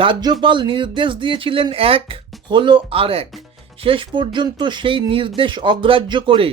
রাজ্যপাল নির্দেশ দিয়েছিলেন এক, হলো আর এক। শেষ পর্যন্ত সেই নির্দেশ অগ্রাহ্য করে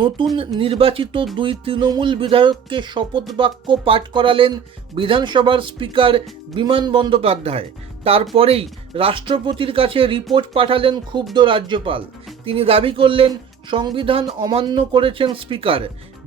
নতুন নির্বাচিত দুই তৃণমূল বিধায়ককে শপথ বাক্য পাঠ করালেন বিধানসভার স্পিকার বিমান বন্দ্যোপাধ্যায়। তারপরেই রাষ্ট্রপতির কাছে রিপোর্ট পাঠালেন ক্ষুব্ধ রাজ্যপাল। তিনি দাবি করলেন সংবিধান অমান্য করেছেন স্পিকার।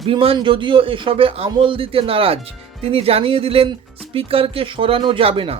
বিমান যদিও এসবে আমল দিতে নারাজ, তিনি জানিয়ে দিলেন স্পিকারকে সরানো যাবে না।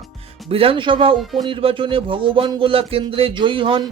বিধানসভা উপনির্বাচনে ভগবানগোলা কেন্দ্রে জয়ী হন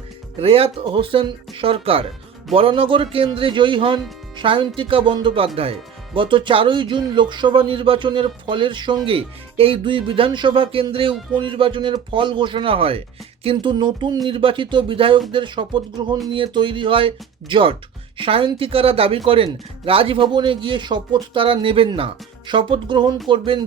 রেয়াত হোসেন সরকার। বরানগর কেন্দ্রে জয়ী হন সায়ন্তিকা বন্দ্যোপাধ্যায়। গত 4ই জুন লোকসভা নির্বাচনের ফলের সঙ্গে এই দুই বিধানসভা কেন্দ্রে উপনির্বাচনের ফল ঘোষণা হয়, কিন্তু নতুন নির্বাচিত বিধায়কদের শপথ গ্রহণ নিয়ে তৈরি হয় জট। সায়ন্তিকারা দাবি করেন রাজভবনে গিয়ে শপথ তারা নেবেন না, শপথ গ্রহণ করবেন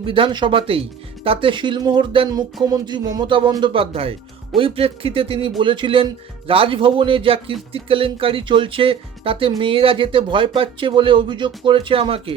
বিধানসভাতেই। তাতে শিলমোহর দেন মুখ্যমন্ত্রী মমতা বন্দ্যোপাধ্যায়। ওই প্রেক্ষিতে তিনি বলেছিলেন, রাজভবনে যা কীর্তি কেলেঙ্কারি চলছে তাতে মেয়েরা যেতে ভয় পাচ্ছে বলে অভিযোগ করেছে আমাকে।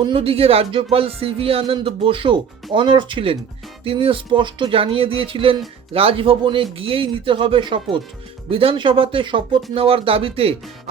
অন্যদিকে রাজ্যপাল সিভি আনন্দ বোসও অনড় ছিলেন। তিনি স্পষ্ট জানিয়ে দিয়েছিলেন রাজভবনে গিয়েই নিতে হবে শপথ। বিধানসভাতে শপথ নেওয়ার দাবিতে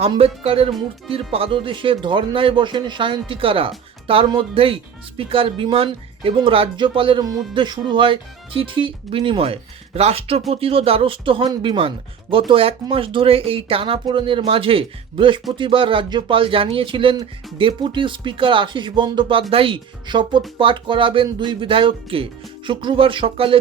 আম্বেদকরের মূর্তির পাদদেশে ধর্নায় বসেন সায়ন্তিকারা। তার মধ্যেই স্পিকার বিমান এবং রাজ্যপালের মধ্যে শুরু হয় চিঠি বিনিময়। রাষ্ট্রপতিরও দ্বারস্থ হন বিমান। গত 1 মাস ধরে এই টানাপোড়েনের মাঝে বৃহস্পতিবার রাজ্যপাল জানিয়েছিলেন ডেপুটি স্পিকার আশীষ বন্দ্যোপাধ্যায়ই শপথ পাঠ করাবেন দুই বিধায়ককে। শুক্রবার সকালে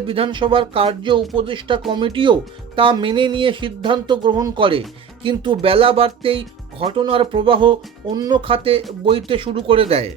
বিধানসভার কার্য উপদেষ্টা কমিটিও তা মেনে নিয়ে সিদ্ধান্ত গ্রহণ করে, কিন্তু বেলা বাড়তেই ঘটনার প্রবাহ অন্য খাতে বইতে শুরু করে দেয়।